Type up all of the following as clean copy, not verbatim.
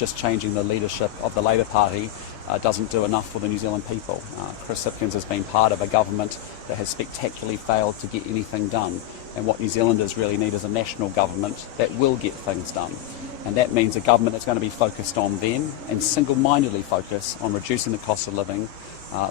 just changing the leadership of the Labour Party doesn't do enough for the New Zealand people. Chris Hipkins has been part of a government that has spectacularly failed to get anything done. And what New Zealanders really need is a national government that will get things done. And that means a government that's going to be focused on them and single-mindedly focus on reducing the cost of living,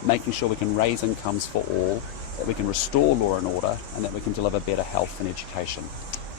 making sure we can raise incomes for all, that we can restore law and order, and that we can deliver better health and education.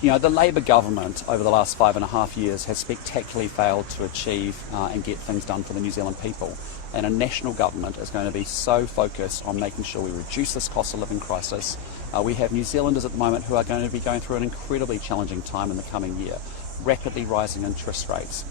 You know, the Labour government over the last 5.5 years has spectacularly failed to achieve and get things done for the New Zealand people. And a national government is going to be so focused on making sure we reduce this cost of living crisis. We have New Zealanders at the moment who are going to be going through an incredibly challenging time in the coming year. Rapidly rising interest rates,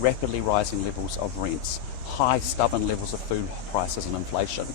rapidly rising levels of rents, high stubborn levels of food prices and inflation.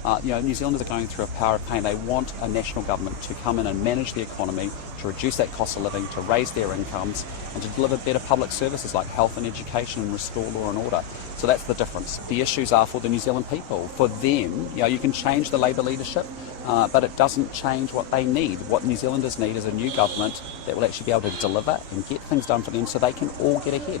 New Zealanders are going through a power of pain. They want a national government to come in and manage the economy, to reduce that cost of living, to raise their incomes, and to deliver better public services like health and education and restore law and order. So that's the difference. The issues are for the New Zealand people. For them, you can change the Labour leadership, but it doesn't change what they need. What New Zealanders need is a new government that will actually be able to deliver and get things done for them so they can all get ahead.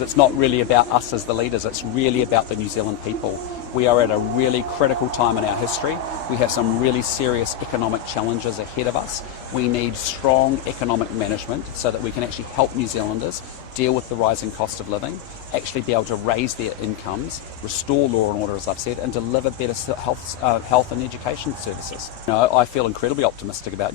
It's not really about us as the leaders, it's really about the New Zealand people. We are at a really critical time in our history. We have some really serious economic challenges ahead of us. We need strong economic management so that we can actually help New Zealanders deal with the rising cost of living, actually be able to raise their incomes, restore law and order, as I've said, and deliver better health and education services. I feel incredibly optimistic about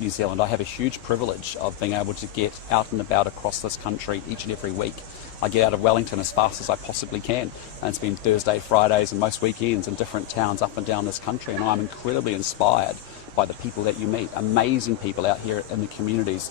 New Zealand. I have a huge privilege of being able to get out and about across this country each and every week. I get out of Wellington as fast as I possibly can and spend Thursday, Fridays and most weekends in different towns up and down this country, and I'm incredibly inspired by the people that you meet. Amazing people out here in the communities,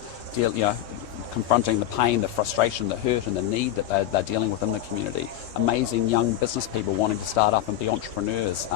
confronting the pain, the frustration, the hurt and the need that they're dealing with in the community. Amazing young business people wanting to start up and be entrepreneurs.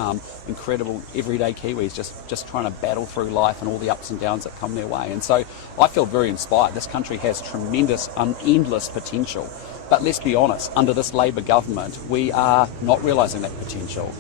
Incredible everyday Kiwis just trying to battle through life and all the ups and downs that come their way. And so I feel very inspired. This country has tremendous, endless potential. But let's be honest, under this Labour government, we are not realising that potential.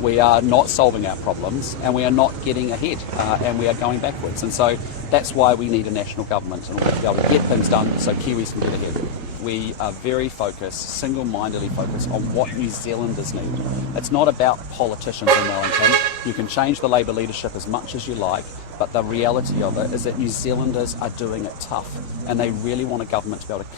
We are not solving our problems, and we are not getting ahead, and we are going backwards. And so that's why we need a national government in order to be able to get things done so Kiwis can get ahead. We are very focused, single-mindedly focused on what New Zealanders need. It's not about politicians in Wellington. You can change the Labour leadership as much as you like, but the reality of it is that New Zealanders are doing it tough, and they really want a government to be able to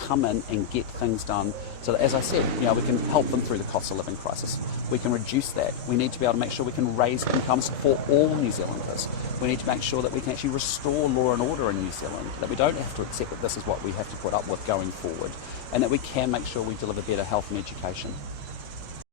come in and get things done so that, as I said, we can help them through the cost of living crisis. We can reduce that. We need to be able to make sure we can raise incomes for all New Zealanders. We need to make sure that we can actually restore law and order in New Zealand, that we don't have to accept that this is what we have to put up with going forward, and that we can make sure we deliver better health and education.